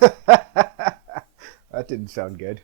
That didn't sound good.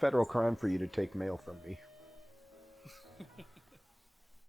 Federal crime for you to take mail from me.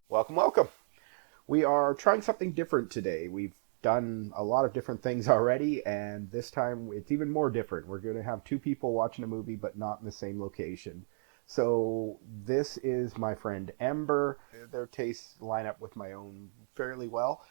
Welcome, welcome. We are trying something different today. We've done a lot of different things already, and this time it's even more different. We're going to have two people watching a movie, but not in the same location. So this is my friend Ember. Their tastes line up with my own fairly well,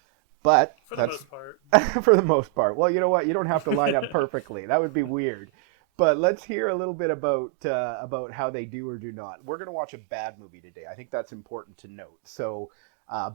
but For the that's most part. for the most part. Well, you know what? You don't have to line up perfectly. That would be weird. But let's hear a little bit about how they do or do not. We're gonna watch a bad movie today. I think that's important to note. So,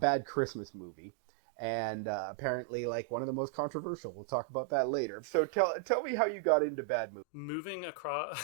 bad Christmas movie, and apparently like one of the most controversial. We'll talk about that later. So tell me how you got into bad movies. Moving across,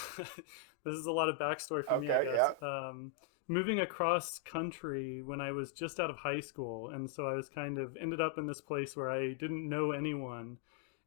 this is a lot of backstory for me, I Okay, guess. yeah. Moving across country when I was just out of high school, and so I was kind of ended up in this place where I didn't know anyone,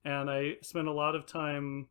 and I spent a lot of time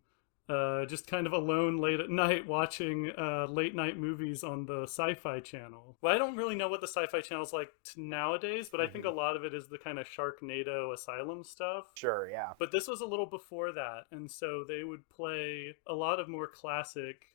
just kind of alone late at night watching late night movies on the Sci-Fi Channel. Well, I don't really know what the Sci-Fi Channel is like nowadays, but I think a Hmm. lot of it is the kind of Sharknado Asylum stuff. Sure, yeah. But this was a little before that, and so they would play a lot of more classic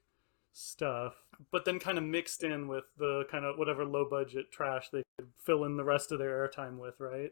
stuff, but then kind of mixed in with the kind of whatever low budget trash they could fill in the rest of their airtime with, right?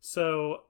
So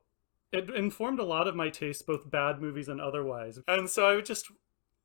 it informed a lot of my taste, both bad movies and otherwise. And so I would just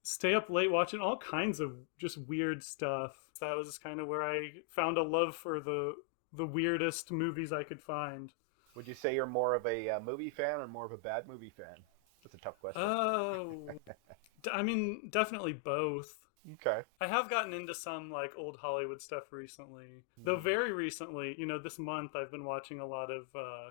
stay up late watching all kinds of just weird stuff. That was kind of where I found a love for the weirdest movies I could find. Would you say you're more of a movie fan or more of a bad movie fan? That's a tough question. Oh, I mean, definitely both. Okay. I have gotten into some like old Hollywood stuff recently. Though Hmm. very recently, this month I've been watching a lot of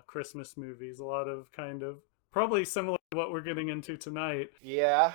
Christmas movies, a lot of kind of probably similar to what we're getting into tonight. Yeah.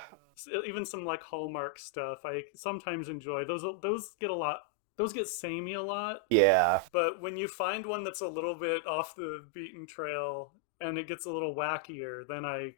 Even some like Hallmark stuff I sometimes enjoy. Those get a lot. Those get samey a lot. Yeah. But when you find one that's a little bit off the beaten trail and it gets a little wackier, then I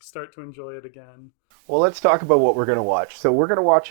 start to enjoy it again. Well, let's talk about what we're going to watch. So we're going to watch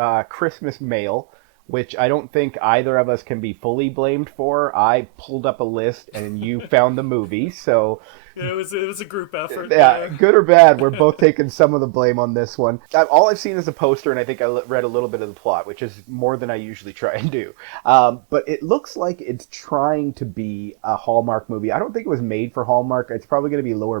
Christmas Mail, which I don't think either of us can be fully blamed for. I pulled up a list and you found the movie. So, It was a group effort yeah, there. good or bad, we're both taking some of the blame on this one. All I've seen is a poster, and I think I read a little bit of the plot, which is more than I usually try and do. But it looks like it's trying to be a Hallmark movie. I don't think it was made for Hallmark. It's probably going to be lower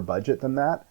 budget than that,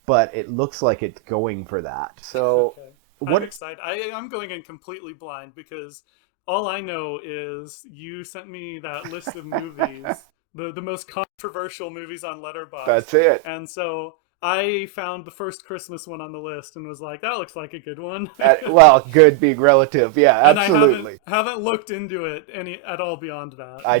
but it looks like it's going for that. So, Okay. I'm what? excited. I'm going in completely blind because all I know is you sent me that list of movies, the most controversial movies on That's Letterboxd, it. and so I found the first Christmas one on the list and was like, that looks like a good one. Well, good being relative. Yeah, And I haven't absolutely. haven't looked into it any at all beyond that. I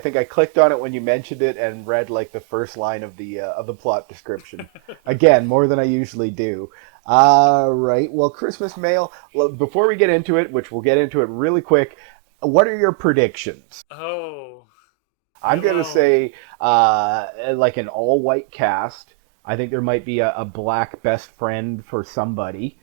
think I clicked on it when you mentioned it and read like the first line of the plot description. Again, more than I usually do. Right. Well, Christmas Mail. Well, before we get into it, which we'll get into it really quick, what are your predictions? Oh, I'm gonna well, say like an all-white cast. I think there might be a black best friend for somebody.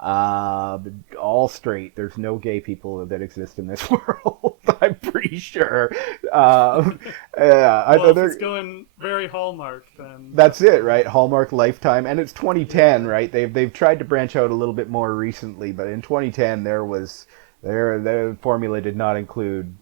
Uh, all straight. There's no gay people that exist in this world. I'm pretty sure. Um, yeah, I well, know if it's they're. going very Hallmark, then That's it, right? Hallmark Lifetime, and it's 2010, yeah. right? They've tried to branch out a little bit more recently, but in 2010 their formula did not include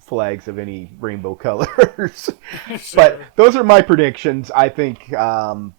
flags of any rainbow colors. But Sure. those are my predictions. I think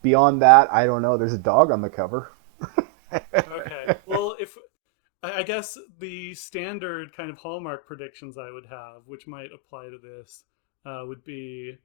beyond that, I don't know. There's a dog on the cover. Okay. Well, if I guess the standard kind of Hallmark predictions I would have, which might apply to this, would be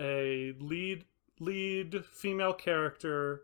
a lead female character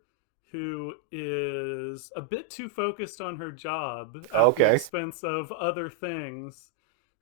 who is a bit too focused on her job at the Okay. expense of other things,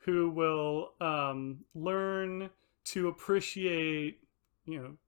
who will learn to appreciate,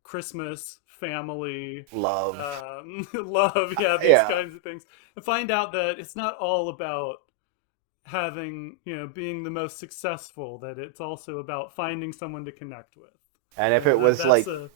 Christmas, family, Love. love, yeah, these Yeah. kinds of things, and find out that it's not all about having, being the most successful, that it's also about finding someone to connect with. And if And it was that's like, a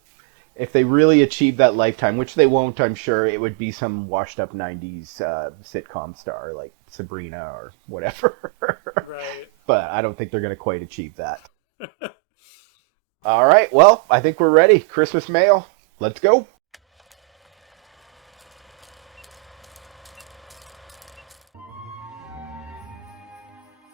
if they really achieved that lifetime, which they won't, I'm sure, it would be some washed up 90s sitcom star like Sabrina or whatever. right. But I don't think they're going to quite achieve that. All right, well, I think we're ready. Christmas mail. Let's go.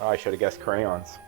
Oh, I should have guessed crayons.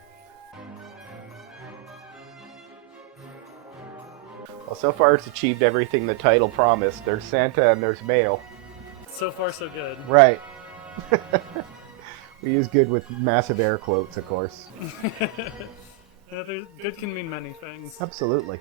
Well, so far it's achieved everything the title promised. There's Santa and there's mail. So far, so good. Right. We use good with massive air quotes, of course. Good can mean many things. Absolutely.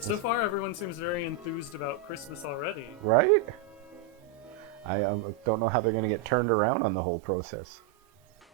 So far, everyone seems very enthused about Christmas already. Right? I don't know how they're going to get turned around on the whole process.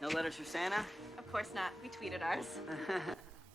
No letters for Santa? Of course not. We tweeted ours.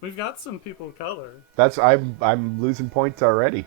We've got some people of color. I'm losing points already.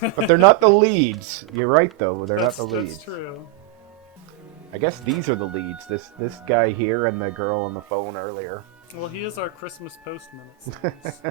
But they're not the leads. You're right, though. They're not the leads. That's true. I guess these are the leads. This guy here and the girl on the phone earlier. Well, he is our Christmas postman, it seems.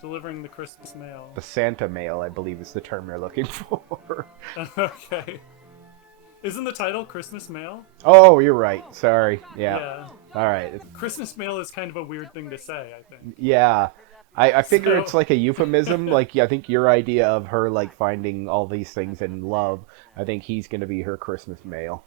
Delivering the Christmas mail. The Santa mail, I believe, is the term you're looking for. Okay. Isn't the title Christmas mail? Oh, you're right. Sorry. Yeah. All right. Christmas mail is kind of a weird thing to say, I think. Yeah. I figure So- it's like a euphemism. Like, I think your idea of her, like, finding all these things in love, I think he's going to be her Christmas mail.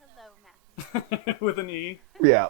Hello, Matthew. With an E. Yeah.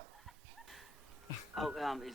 Oh, is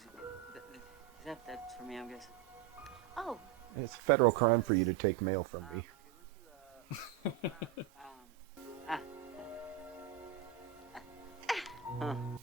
that's for me, I'm guessing? Oh, It's a federal crime for you to take mail from me.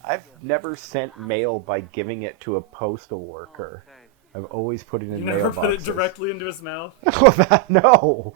I've never sent mail by giving it to a postal worker. Okay. I've always put it in You mailboxes. never put it directly into his mouth. Oh, no.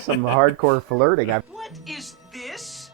Some hardcore flirting. What is this?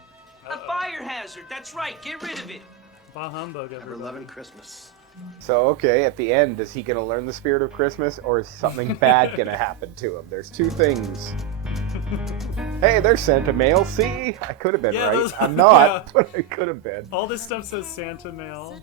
A fire hazard. That's right. Get rid of it. Bah humbug, Ever everybody. loving Christmas. So, okay, at the end, is he going to learn the spirit of Christmas, or is something bad going to happen to him? There's two things. Hey, there's Santa mail. See? I could have been Yeah, right. those- I'm not, yeah. but I could have been. All this stuff says Santa mail.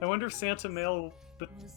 I wonder if Santa mail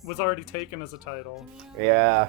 was already taken as a title. Yeah.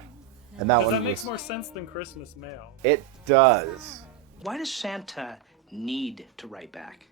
And that Because one that makes was... more sense than Christmas mail. It does. Why does Santa need to write back?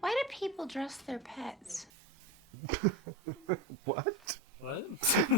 why do people dress their pets? What? What?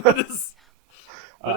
What does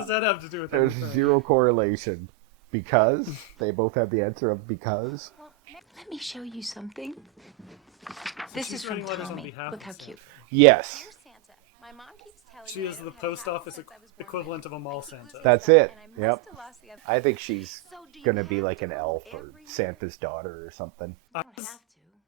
that have to do with There's anything? zero correlation. Because? They both have the answer of because? Well, let me show you something. This she's is from writing letters on Tommy. behalf Look of how Santa. cute. Yes. Dear Santa, my mom keeps telling She me is I the don't have post hats office since I was born. equivalent of a mall Santa. That's it. And I Yep. must have lost the other- I think she's So do you gonna be have like an to elf or every- Santa's daughter or something. I don't have to.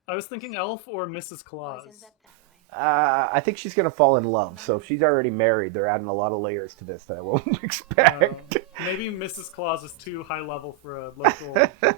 I was thinking Elf or Mrs. Always Claus. ends up that way. I think she's gonna fall in love. So if she's already married, they're adding a lot of layers to this that I won't expect. Maybe Mrs. Claus is too high level for a local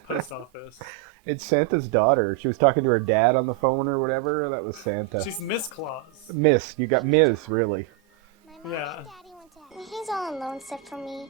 post office. It's Santa's daughter. She was talking to her dad on the phone or whatever. That was Santa. She's Miss Claus. Miss. You got Ms. Really. My mom Yeah. and daddy went to heaven. He's all alone except for me.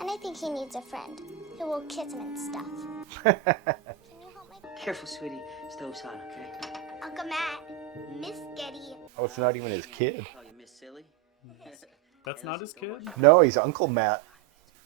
And I think he needs a friend who will kiss him and stuff. Can you help my Careful, sweetie. Stove's hot, okay? Uncle Matt, Miss Getty? Oh, it's not even his kid. Call you Miss Silly. That's not his kid? No, he's Uncle Matt.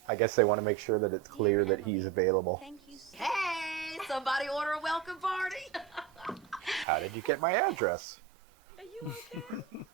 I guess they want to make sure that it's clear that he's available. Thank you so Hey, somebody order a welcome party? How did you get my address? Are you okay?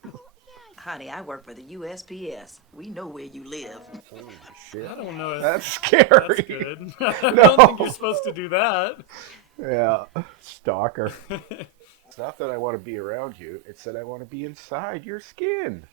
Honey, I work for the USPS. We know where you live. Holy shit. I don't know. If That's scary. that's good. I No. don't think you're supposed to do that. Yeah. Stalker. It's not that I want to be around you. It's that I want to be inside your skin.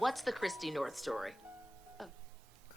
What's the Christy North story?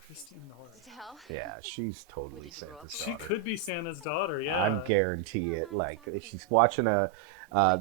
Christy North. Tell. Yeah, she's totally Santa's She daughter. could be Santa's daughter, yeah. I'm guarantee it. Like, if she's watching a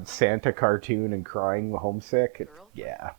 Santa cartoon and crying homesick, yeah.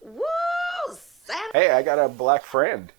Woo! Santa! Hey, I got a black friend.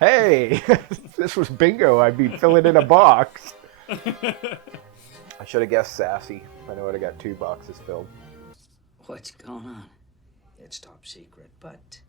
Hey, if this was bingo, I'd be filling in a box. I should have guessed sassy. I know I'd have got 2 boxes filled. What's going on? It's top secret, but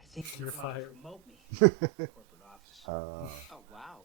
I think You're you're about to fired. promote me. Corporate office. Oh, wow.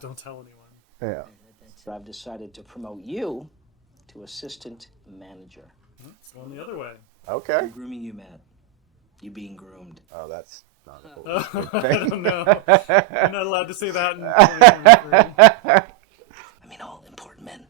Don't tell anyone. Yeah. I've decided to promote you to assistant manager. It's going the other way. Okay. I'm grooming you, Matt. You being groomed. Oh, that's not a I good thing. don't know. I'm not allowed to say that in 2023. I mean, all important men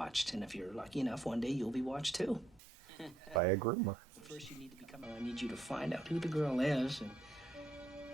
watched. And if you're lucky enough, one day you'll be watched too. By a groomer. First, you need to become. I need you to find out who the girl is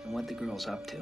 and what the girl's up to.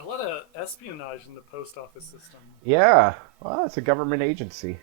A lot of espionage in the post office system. Yeah. Well, it's a government agency.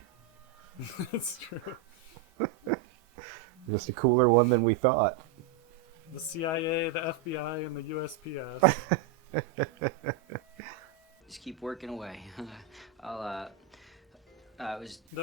That's true. Just a cooler one than we thought. The CIA, the FBI, and the USPS. Just keep working away. Though,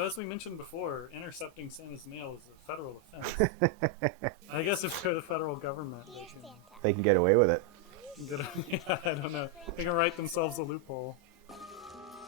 as we mentioned before, intercepting Santa's mail is a federal offense. I guess if they're the federal government, They can get away with it. yeah, I don't know. They can write themselves a loophole.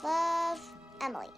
Love, Emily.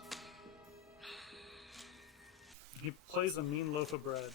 He plays a mean loaf of bread.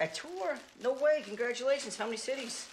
A tour? No way. Congratulations. How many cities?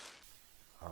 Oh,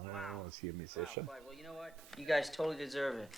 is he a musician? Wow, well, you know what? You guys totally deserve it.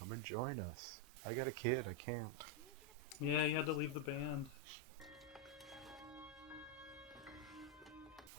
Come and join us. I got a kid. I can't. Yeah, he had to leave the band.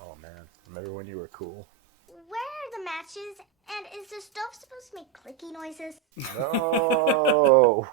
Oh man, remember when you were cool? Where are the matches? And is the stove supposed to make clicky noises? No.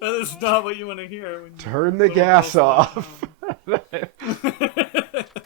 That is not what you want to hear. When Turn the gas off.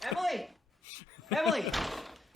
Emily! Emily!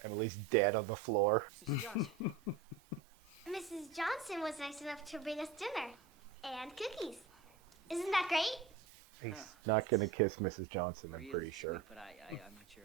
Emily's dead on the floor. Mrs. Johnson was nice enough to bring us dinner and cookies. Isn't that great? He's not gonna kiss Mrs. Johnson, I'm pretty sure. But I'm not sure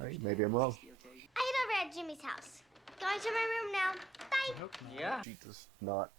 I Hey, maybe I'm wrong. I ate over at Jimmy's house. Going to my room now. Bye. Yeah. She does not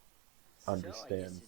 So, understand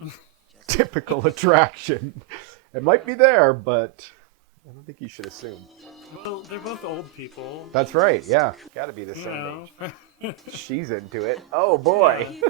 I guess it's typical attraction. It might be there, but I don't think you should assume. Well, they're both old people. That's right, yeah. Gotta be the You same know. age. She's into it. Oh boy.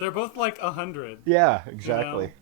They're both like 100. Yeah, exactly.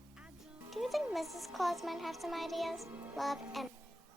Do you think Mrs. Claus might have some ideas? Love, Emily.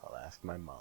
I'll ask my mom.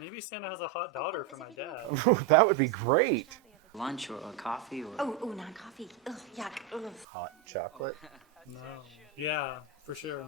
Maybe Santa has a hot daughter for my dad. That would be great. lunch or coffee or... Oh, not coffee. Ugh, yuck. Ugh. Hot chocolate. No. Yeah, for sure.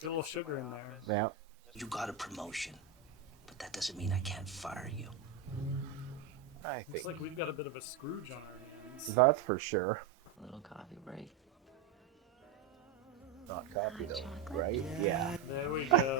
Get a little sugar in there. Yeah. You got a promotion, but that doesn't mean I can't fire you. I Looks think like we've got a bit of a Scrooge on our hands. that's for sure. A little coffee break. Not coffee though, right? Yeah. There we go.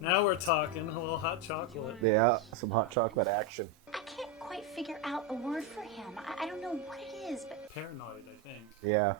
Now we're talking. A little hot chocolate. Yeah, some hot chocolate action. I can't quite figure out a word for him. I don't know what it is, but Paranoid, I think. Yeah.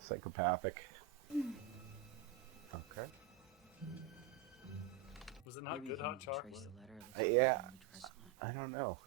Psychopathic. Okay. Was it not good hot chocolate? Yeah. I don't know.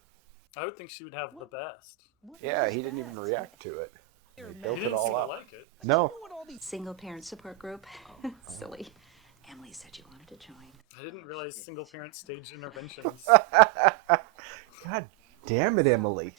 I would think she would have the best. Yeah, he didn't even react to it. He He built it didn't seem all to up. like it. No. Single parent support group. Silly. Emily said you wanted to join. I didn't realize single parent stage interventions. God damn it, Emily.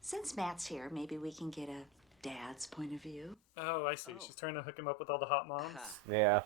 Since Matt's here, maybe we can get a dad's point of view. Oh, I see. She's trying to hook him up with all the hot moms. Yeah.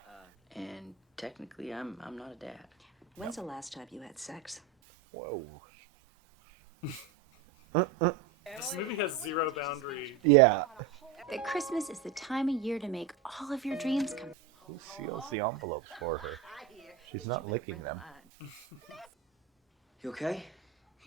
And technically, I'm not a dad. When's the last time you had sex? Whoa. This movie has zero boundary. Yeah. that Christmas is the time of year to make all of your dreams come. Who seals the envelopes for her? She's not licking them. You okay?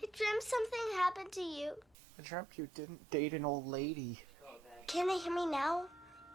I dreamt something happened to you. I dreamt you didn't date an old lady. Can they hear me now?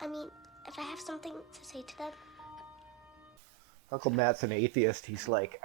I mean, if I have something to say to them. Uncle Matt's an atheist. He's like,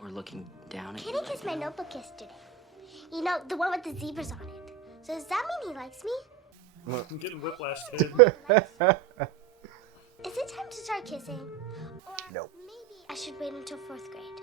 Or looking down at Kenny kissed my notebook yesterday. You know, the one with the zebras on it. So does that mean he likes me? I'm getting whiplash kid. Is it time to start kissing? Or Nope. maybe I should wait until 4th grade.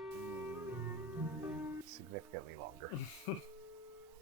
Significantly longer.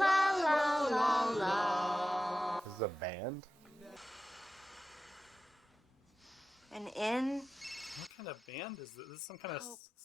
La la la la. This is a band? An inn? What kind of band is this? Is this some kind of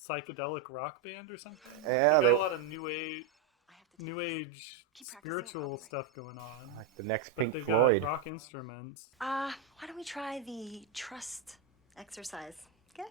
psychedelic rock band or something? Yeah, They they got a lot of new age spiritual stuff going on. like the next But Pink they've Floyd. got rock instruments. Why don't we try the trust exercise? Okay?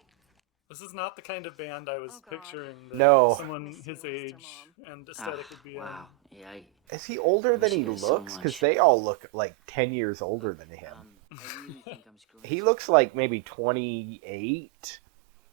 This is not the kind of band I was Oh, God. picturing that No. someone his age and aesthetic would be Wow. Yeah, Is he older than he Appreciate it so looks? Because much. they all look like 10 years older than him. I really think I'm screwing. He looks like maybe 28.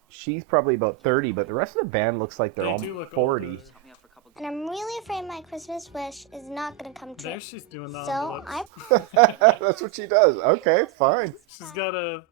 She's probably about 30, but the rest of the band looks like they're They all do look 40. older. Help me out for a couple and I'm really afraid my Christmas wish is not gonna come true. There she's doing the So envelopes. That's what she does. Okay, fine. She's got a...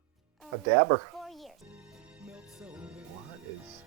A dabber. 4 years.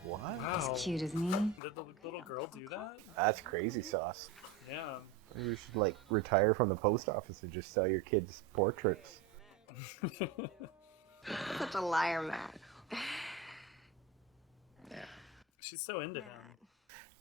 What? Wow. Cute, isn't he? Did the little girl do that? That's crazy sauce. Yeah. Maybe you should like retire from the post office and just sell your kids' portraits. Such a liar, Matt. She's so into him.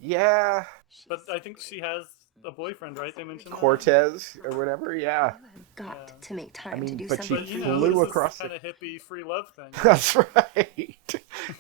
Yeah, But I think she has a boyfriend, right? They mentioned that? Cortez or whatever. Yeah, Got to make time I mean, to do but she But something. you know, flew this across is the. kind of hippie free love thing. That's right.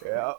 Yeah,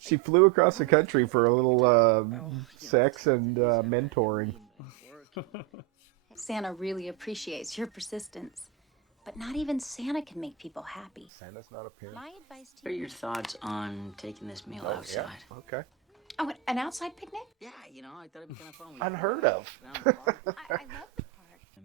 she flew across the country for a little sex and mentoring. Santa really appreciates your persistence. But not even Santa can make people happy. Santa's not a parent. My advice to What are your thoughts on taking this meal outside? Yeah. Okay. Oh, an outside picnic? Yeah, you know, I thought it'd be kind of fun. Unheard of. I love the park.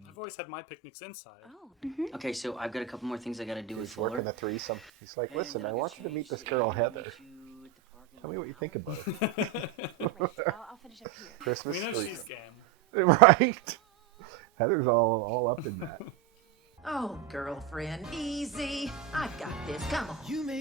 I've always had my picnics inside. Oh. Okay, so I've got a couple more things I got to do with He's working Fuller. the threesome. He's like, listen, I want you to meet this girl, Heather. Tell me what you think about it. I'll finish up here. Christmas We know she's threesome. game. Right. Heather's all up in that. Oh, girlfriend, easy. I've got this. Come on.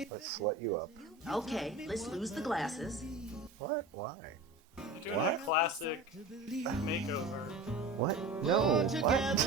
Let's slut you up. Okay, let's lose the glasses. What? Why? You're doing a classic makeover. What? No. What?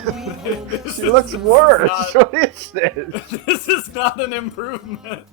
She looks worse. not- What is this? This is not an improvement.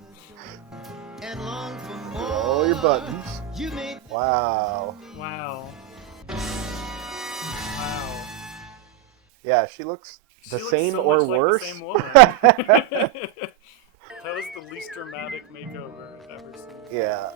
All your buttons. Wow. Wow. Wow. Yeah, she looks the She looks same so or much like worse. the same woman. That was the least dramatic makeover I've ever seen. Yeah.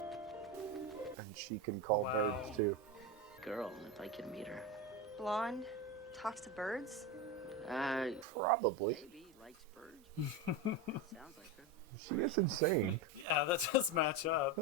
And she can call Wow. birds too. Girl, if I could meet her. Blonde, talks to birds. Probably. Maybe likes birds. Sounds like her. She is insane. Yeah, that does match up.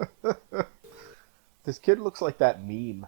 This kid looks like that meme.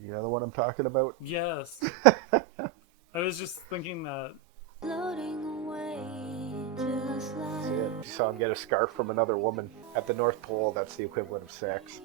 You know the one I'm talking about? Yes. I was just thinking that. That's it. You saw him get a scarf from another woman at the North Pole. That's the equivalent of sex.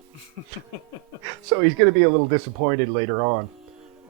So he's going to be a little disappointed later on.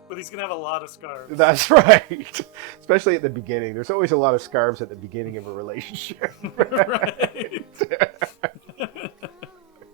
But he's gonna have a lot of scarves. That's right. Especially at the beginning. There's always a lot of scarves at the beginning of a relationship. Right.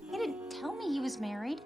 He didn't tell me he was married.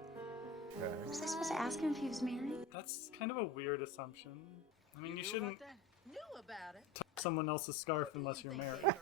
Was I supposed to ask him if he was married? That's kind of a weird assumption. I mean, you shouldn't Knew about it. touch someone else's scarf unless you're married. Whoa,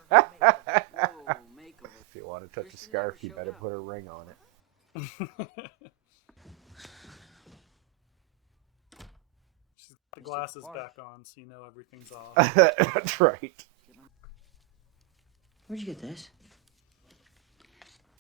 makeover. If you want to touch a scarf, you better put a ring on it. She's got the glasses back on, so you know everything's off. That's right. Where'd you get this?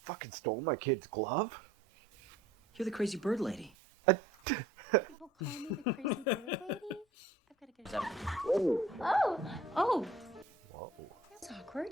Fucking stole my kid's glove? You're the crazy bird lady. People call me the crazy bird lady? I've got to Whoa. Oh, Whoa. that's awkward.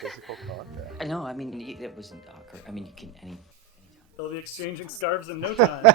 Physical contact. I know, I mean, it wasn't awkward. I mean, you can, anytime. They'll be exchanging scarves in no time.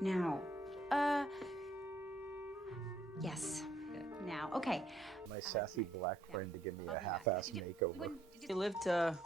Now, yes. Now, okay. My sassy black friend to give me a half-ass makeover. You lived, here.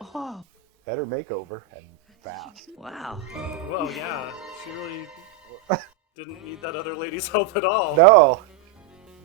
Oh, Better makeover and fast. wow. Well, yeah, she really didn't need that other lady's help at all. No.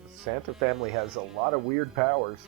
The Santa family has a lot of weird powers.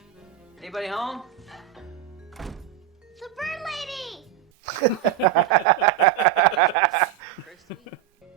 Anybody home? The bird lady!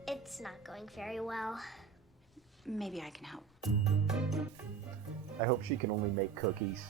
It's not going very well. Maybe I can help. I hope she can only make cookies.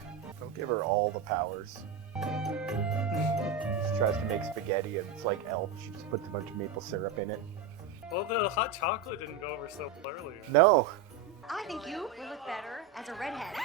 Don't give her all the powers. She tries to make spaghetti and it's like Elf. She just puts a bunch of maple syrup in it. Well, the hot chocolate didn't go over so well earlier. No. I think you would look better as a redhead.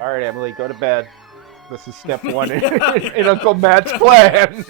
All right, Emily, go to bed. This is step one in Uncle Matt's plan.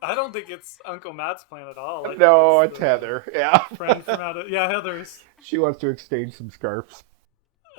I don't think it's Uncle Matt's plan at all. I think No, it's it's the Heather. Yeah. friend from out of... Yeah, Heather's. She wants to exchange some scarves.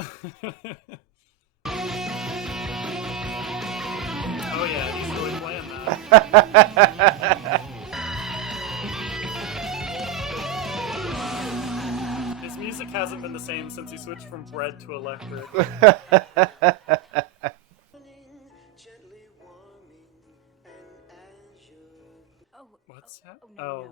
Oh yeah, he's really playing that. His music hasn't been the same since he switched from bread to electric.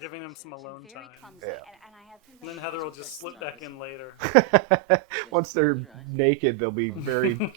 giving him some alone time. Yeah. And then Heather will just slip back in later. Once they're naked, they'll be very,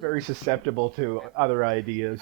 very susceptible to other ideas.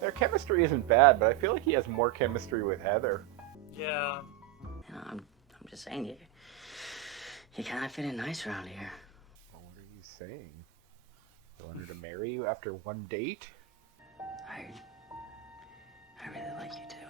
Their chemistry isn't bad, but I feel like he has more chemistry with Heather. Yeah. You know, I'm just saying, you kind of fit in nice around here. What are you saying? You want her to marry you after one date? I really like you too.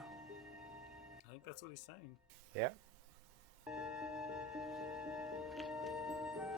I think that's what he's saying. Yeah.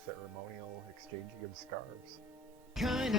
Ceremonial exchanging of scarves. I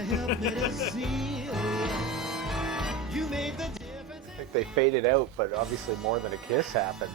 think they faded out, but obviously more than a kiss happened.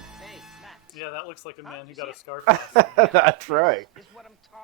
Yeah, that looks like a man who got a scarf. That's right.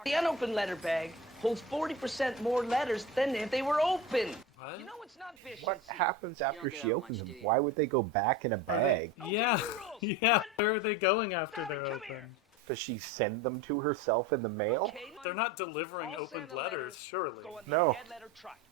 The unopened letter bag holds 40% more letters than if they were open. What? You know it's not vicious. What happens after she opens them? Why would they go back in a bag? Yeah, yeah. Where are they going after they're open? Does she send them to herself in the mail? They're not delivering opened letters, surely. No.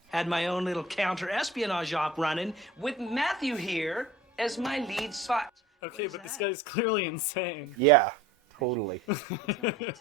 Had my own little counter-espionage op running with Matthew here as my lead spy. Okay, but this guy's clearly insane. Yeah, totally. The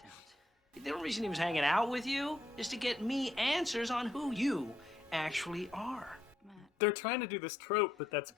only reason he was hanging out with you is to get me answers on who you actually are. They're trying to do this trope, but that's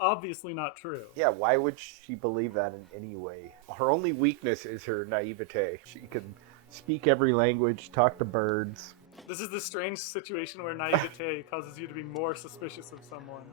obviously not true. Yeah, why would she believe that in any way? Her only weakness is her naivete. She can speak every language, talk to birds. This is the strange situation where naivete causes you to be more suspicious of someone.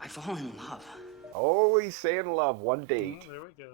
I fall in love. Always saying love, one date. There we go.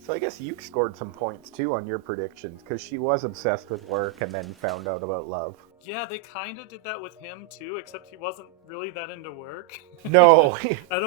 So I guess you scored some points too on your predictions, because she was obsessed with work and then found out about love. Yeah, they kind of did that with him too, except he wasn't really that into work. No. I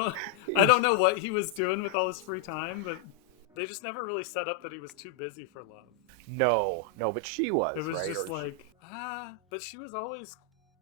don't know what he was doing with all his free time, but they just never really set up that he was too busy for love. No, but she was, It was right? just like, but she was always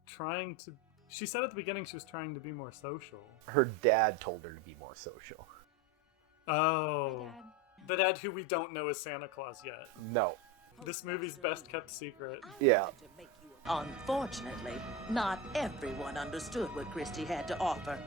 trying to... She said at the beginning she was trying to be more social. Her dad told her to be more social. Oh. The dad who we don't know is Santa Claus yet. No. This movie's best kept secret. Yeah. Unfortunately, not everyone understood what Christie had to offer.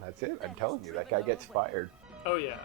That's it. I'm telling you, that guy gets fired. Oh yeah.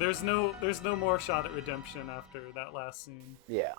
There's no more shot at redemption after that last scene. Yeah.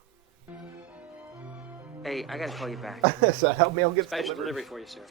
Hey, I gotta call you back. Is that how mail gets Special delivered? delivery for you, sir.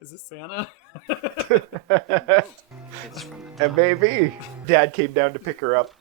Is this Santa? It's from And maybe Dad came down to pick her up.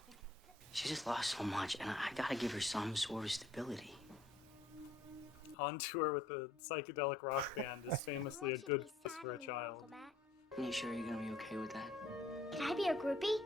She just lost so much, and I gotta give her some sort of stability. On tour with a psychedelic rock band is famously a good place for a child. Are you sure you're gonna be okay with that? Can I be a groupie?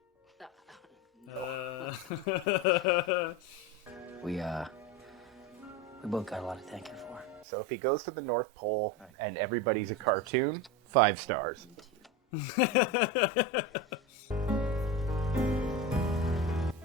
We both got a lot to thank her for. So if he goes to the North Pole and everybody's a cartoon, 5 stars.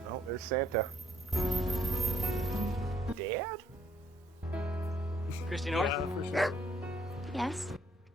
Oh, there's Santa. Dad? Christy North? Yeah, for sure. Yes?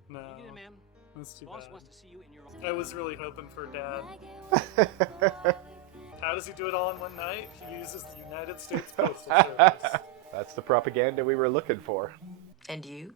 No. You get it, ma'am. That's too Boss bad. wants to see you in your I was really hoping for Dad. How does he do it all in one night? He uses the United States Postal Service. That's the propaganda we were looking for. And you?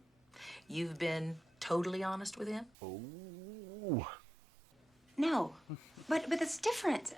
You've been totally honest with him? Ooh. No. But it's different.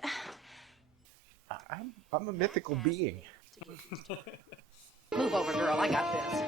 I'm a mythical being. Move over, girl. I got this.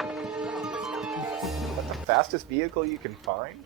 What, the fastest vehicle you can find?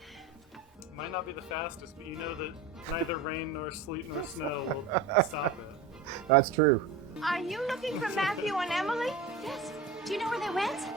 Might not be the fastest, but you know that neither rain nor sleet nor snow will stop it. That's true. Are you looking for Matthew and Emily? Yes. Do you know where they went?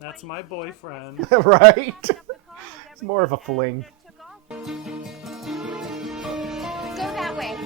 That's my boyfriend. Right? It's more of a fling. Go that way.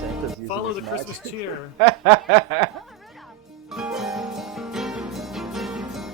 Santa's using Follow his the Christmas magic. cheer.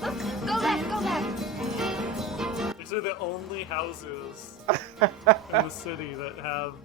Look, go left, go left. These are the only houses in the city that have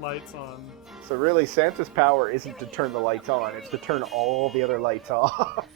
lights on. So really, Santa's power isn't to turn the lights on, it's to turn all the other lights off.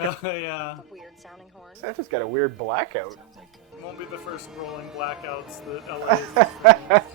Oh, yeah. Weird sounding horn. Santa's got a weird blackout. Won't be the first rolling blackouts that LA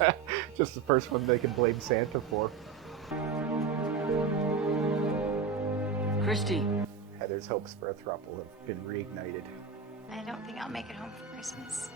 is. Just the first one they can blame Santa for. Christy, There's hopes for a throuple have been reignited. I don't think I'll make it home for Christmas.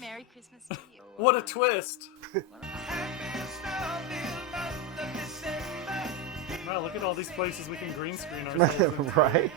Merry Christmas to you. What a twist! Wow, look at all these places we can green screen ourselves into. Right?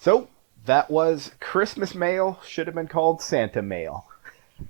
So, that was Christmas Mail. Should have been called Santa Mail.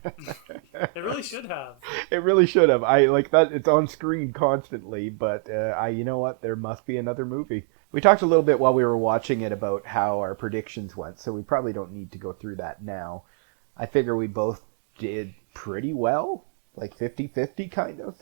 It really should have. It really should have. I like that. It's on screen constantly, but you know what? There must be another movie. We talked a little bit while we were watching it about how our predictions went, so we probably don't need to go through that now. I figure we both did pretty well, like 50-50 kind of.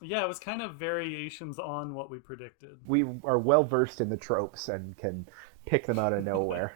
Yeah, it was kind of variations on what we predicted. We are well versed in the tropes and can pick them out of nowhere.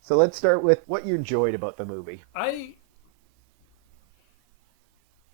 So let's start with what you enjoyed about the movie.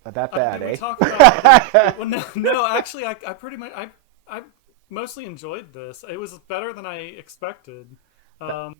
Not that bad, we eh? talk about, well, no, actually, I pretty much, I mostly enjoyed this. It was better than I expected,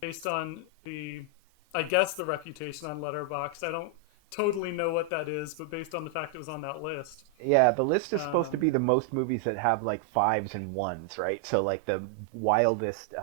based on I guess the reputation on Letterboxd. I don't totally know what that is, but based on the fact it was on that list. Yeah, the list is supposed to be the most movies that have like 5s and 1s, right? So like the wildest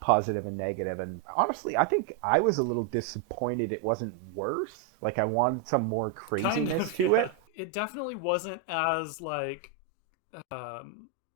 positive and negative. And honestly, I think I was a little disappointed it wasn't worse. Like I wanted some more craziness to it. It definitely wasn't as like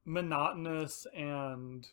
monotonous and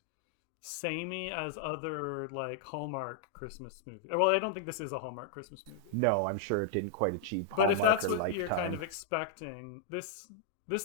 samey as other like Hallmark Christmas movies. Well, I don't think this is a Hallmark Christmas movie. No, I'm sure it didn't quite achieve But Hallmark if that's or what Lifetime. you're kind of expecting, this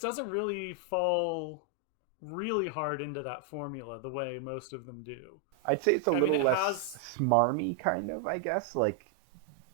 doesn't really fall really hard into that formula the way most of them do. I'd say it's a little less has... smarmy, kind of, I guess. Like,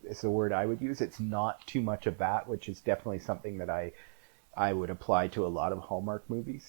it's the word I would use. It's not too much of that, which is definitely something that I would apply to a lot of Hallmark movies.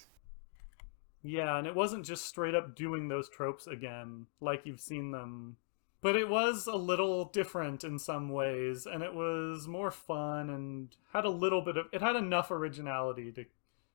Yeah, and it wasn't just straight up doing those tropes again, like you've seen them. But it was a little different in some ways, and it was more fun and had a little bit of... It had enough originality to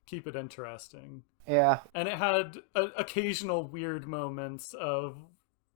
keep it interesting. Yeah. And it had occasional weird moments of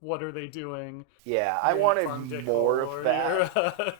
what are they doing? Yeah, I wanted more of that.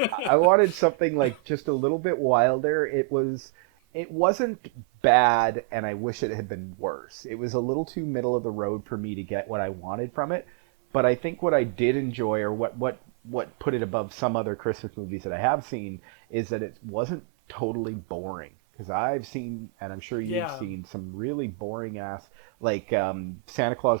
I wanted something like just a little bit wilder. It wasn't bad, and I wish it had been worse. It was a little too middle of the road for me to get what I wanted from it. But I think what I did enjoy, or what put it above some other Christmas movies that I have seen, is that it wasn't totally boring. Because I've seen, and I'm sure you've seen, some really boring ass, like Santa Claus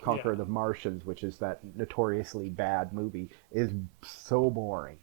Conqueror of the Martians, which is that notoriously bad movie, is so boring.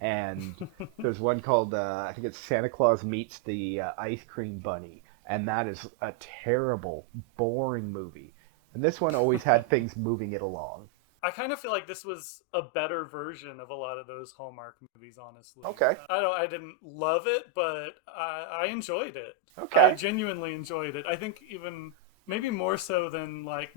And there's one called, I think it's Santa Claus Meets the Ice Cream Bunny, and that is a terrible, boring movie. And this one always had things moving it along. I kind of feel like this was a better version of a lot of those Hallmark movies, honestly. Okay. I didn't love it, but I enjoyed it. Okay. I genuinely enjoyed it. I think even maybe more so than like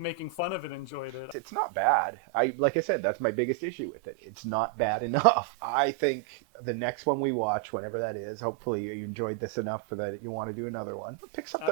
making fun of it, enjoyed it. It's not bad. Like I said, that's my biggest issue with it. It's not bad enough. I think the next one we watch, whenever that is, hopefully you enjoyed this enough for that you want to do another one. Pick something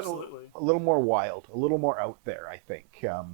a little more wild, a little more out there, I think.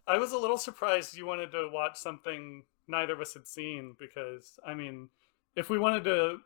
I was a little surprised you wanted to watch something neither of us had seen, because, I mean, if we wanted to...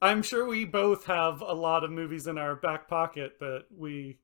I'm sure we both have a lot of movies in our back pocket that we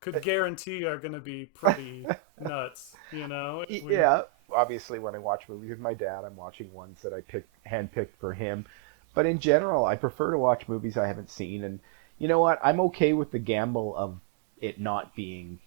could guarantee are going to be pretty nuts, you know? Yeah. Obviously, when I watch movies with my dad, I'm watching ones that I handpicked for him. But in general, I prefer to watch movies I haven't seen. And you know what? I'm okay with the gamble of it not being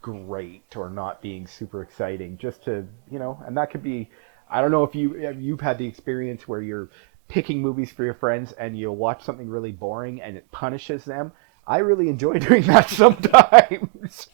great or not being super exciting. Just to, you know, and that could be... I don't know if you've had the experience where you're picking movies for your friends and you'll watch something really boring and it punishes them. I really enjoy doing that sometimes.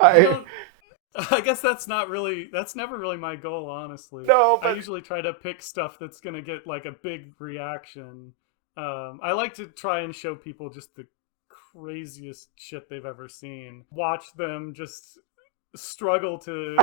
I guess that's never really my goal, honestly. No, but... I usually try to pick stuff that's going to get like a big reaction. I like to try and show people just the craziest shit they've ever seen. Watch them just struggle to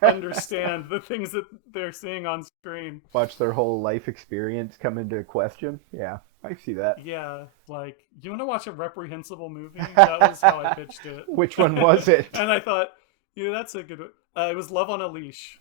understand the things that they're seeing on screen. Watch their whole life experience come into question. Yeah, I see that. Yeah, like, you want to watch a reprehensible movie? That was how I pitched it. Which one was it? And I thought, that's a good one. It was Love on a Leash.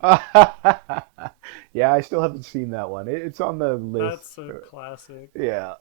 Yeah, I still haven't seen that one. It's on the list. That's a classic. Yeah.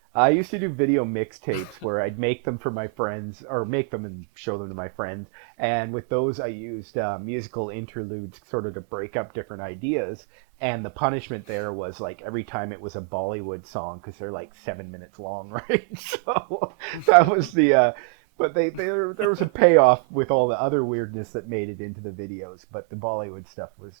I used to do video mixtapes where I'd make them for my friends, or make them and show them to my friends. And with those, I used musical interludes sort of to break up different ideas. And the punishment there was like every time it was a Bollywood song, because they're like 7 minutes long, right? So that was the. But there was a payoff with all the other weirdness that made it into the videos. But the Bollywood stuff was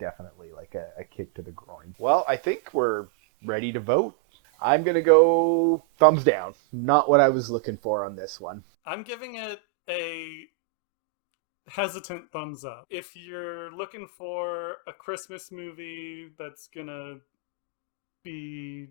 definitely like a kick to the groin. Well, I think we're ready to vote. I'm going to go thumbs down. Not what I was looking for on this one. I'm giving it a hesitant thumbs up. If you're looking for a Christmas movie that's going to be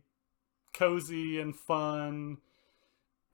cozy and fun,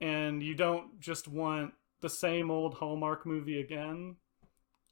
and you don't just want the same old Hallmark movie again,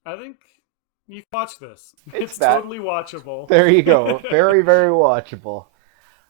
I think you can watch this. It's totally watchable. There you go. Very, very watchable.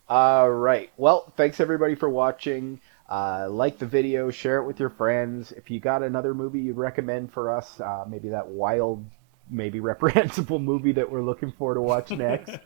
All right. Well, thanks everybody for watching. Like the video, share it with your friends. If you got another movie you'd recommend for us, maybe that wild, maybe reprehensible movie that we're looking for to watch next,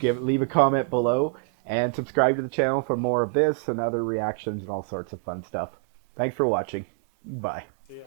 leave a comment below, and subscribe to the channel for more of this and other reactions and all sorts of fun stuff. Thanks for watching. Bye. Yeah.